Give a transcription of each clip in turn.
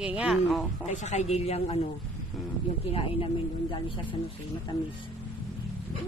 Sige nga. Oh. Kaysa kay Deliang yung kinain namin doon dali sa San Jose, matamis.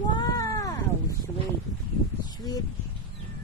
Wow! Sweet. Sweet.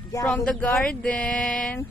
From the garden.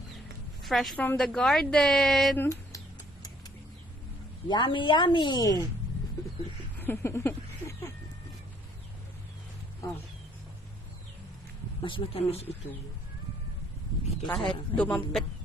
Fresh from the garden. Yummy, yummy! Oh. Mas matamis ito. Kahit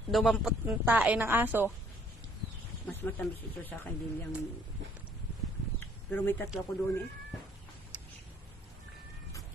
dumampot ng tae ng aso. Mas matamis ito sa kay Deliang. Pero may tatlo ako doon eh.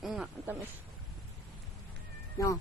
Nga, matamis. No?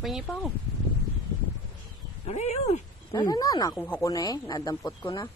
Pingi pa ako. Aray yun. Pero nakuha ko na eh. Nadampot ko na.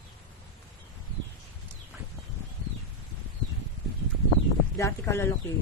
Dati kalalaki.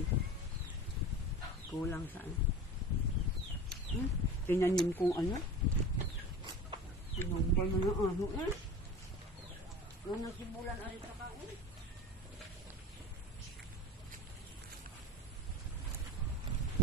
Kulang sa tinanim kong Tinambal mo ng Nung nasibulan alit sa kain.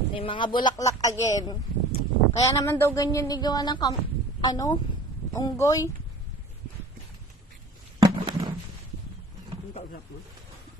May mga bulaklak again. Kaya naman daw ganyan igawa ng unggoy. Ang kausap mo?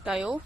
Tayo?